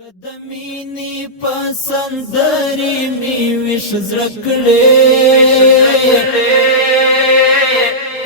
کدمینی پسندری می وش زرکړې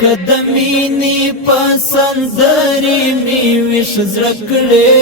کدمینی پسندری می وش زرکړې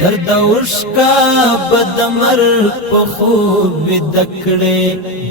درد وشکا بدمر په خوب دکړې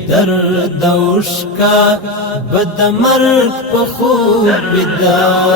درد وشکا بدمر په خوب دکړې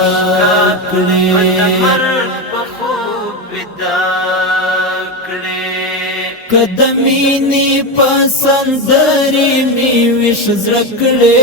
کدمینی پسندری می وش زرکړې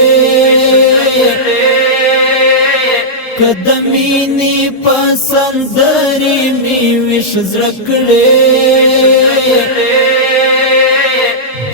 کدمینی پسندری می وش زرکړې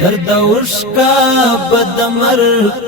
درد وشکا بدمر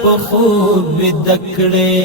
په خوب دکړې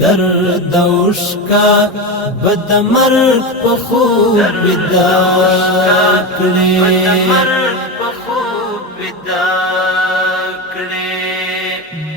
درد وشکا بدمر په خوب دکړې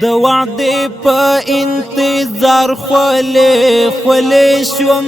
د وعده په انتظار خولې شوم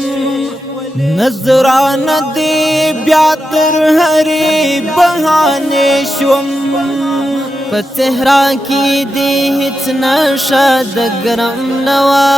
نظرانه دی بیا تر هرې بهانې شوم په صحرا کې دی هیڅ نشه د ګرم نوا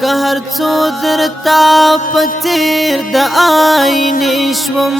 که هر څو درتا په تیر د آینې شوم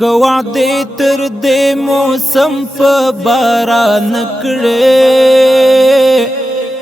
که وعده تر دې موسم په باران کړې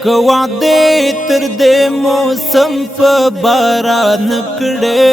که وعده تر دې موسم په باران کړې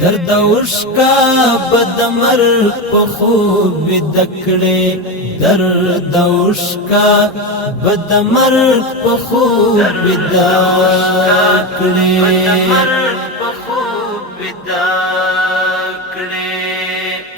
درد وشکا بدمر په خوب دکړې درد وشکا بدمر په خوب دکړې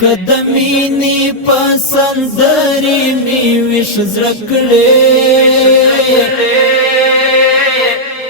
کدمینی پسندری می وش زرکړې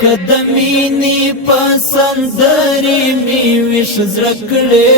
کدمینی پسندری می وش زرکړې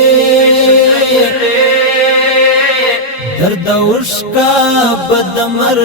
درد وشکا بدمر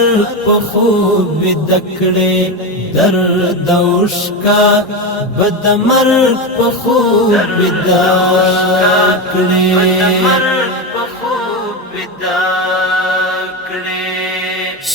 په خوب دکړې درد وشکا بدمر په خوب دکړې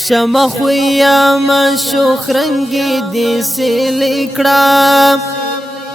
شمع خویا مشوخ رنگی دی سلیکڑا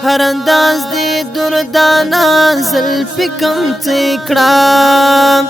هر انداز دی دردانا زلفی کم تکڑا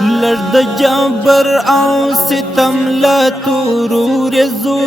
لرد جبر او ستم لتورو رزو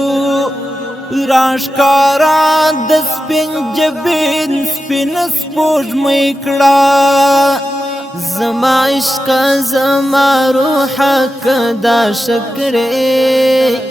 راشکارا د سپین جبین سپین سپوږ میکړه زما عشق زما روح کدا شکرې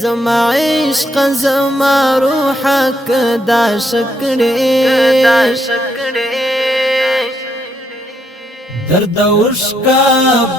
زما عشق زما روح کدا شکرې درد وشکا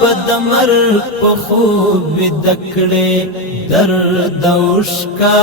بدمر په خوب دکړې درد وشکا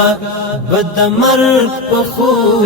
بدمر په خوب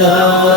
دکړې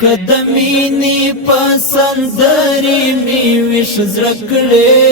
کدمینی پسندری می وش زرکړې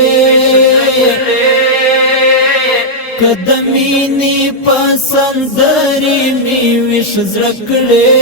کدمینی پسندری می وش زرکړې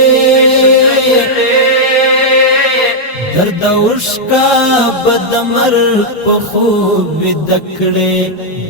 درد وشکا بدمر په خوب دکړې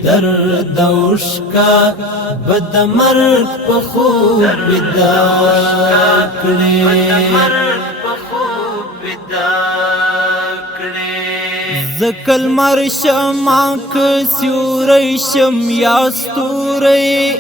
درد وشکا بدمر په خوب دکړې زکل مرشم آنک سیوری شم یا ستوری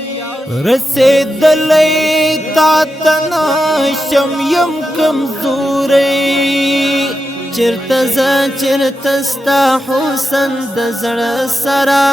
رسیدلی تا تناشم یم کمزوری چرته ستا حسن د زړه سره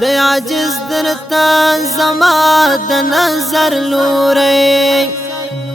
د عاجز درته زما د نظر لوري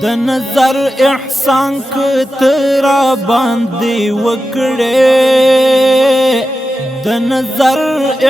د نظر احسان کترا باندې وکړې د نظر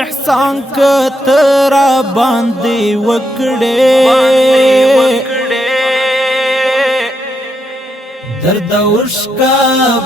احسان کترا باندې وکړې درد اوشکا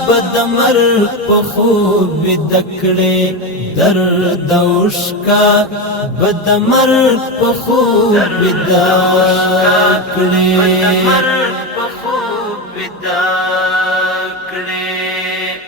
بد مرگ په خوب دکړې درد اوشکا بد مرگ په خوب دکړې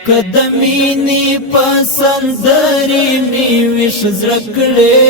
قدمینی پسندری می وش زرکړې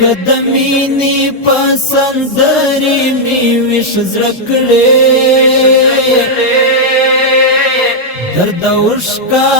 قدمینی پسندری می وش زرکړې درد اوشکا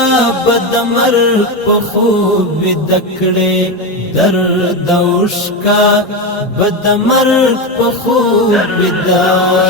بد مرگ په خوب دکړې درد اوشکا بد مرگ په خوب دکړې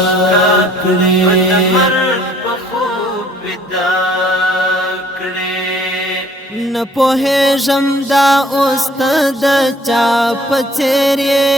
نه پوهېږم دا اوس ته د چا په څېر یې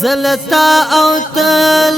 زلتا او ته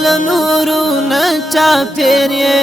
له نورو نه چاپېر یې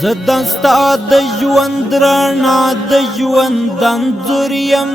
زه ستا د ژوند رڼا د ژوند انځور یم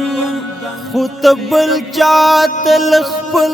خو ته بل چاته له خپل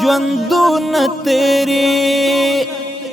ژوندونه تېرې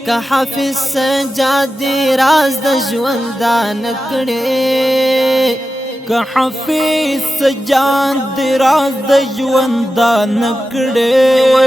که حافظ سجادي راز د ژوندانه کړې که حافظ سجاد راز د ژوندانه کړې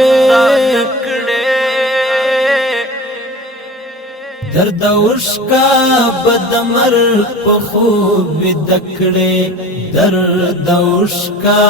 درد اوشکا بد مرگ په خوب دکړې درد اوشکا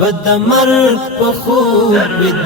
بد مرگ په خوب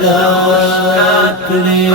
دکړې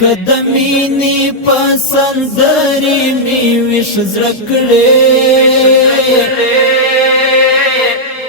قدمینی پسندری می وش زرکړې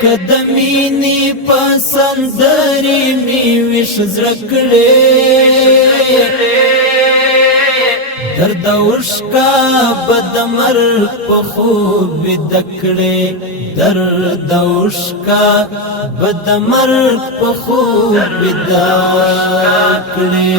قدمینی پسندری می وش زرکړې درد اوشکا بد مرگ په خوب دکړې درد اوشکا بد مرگ په خوب دکړې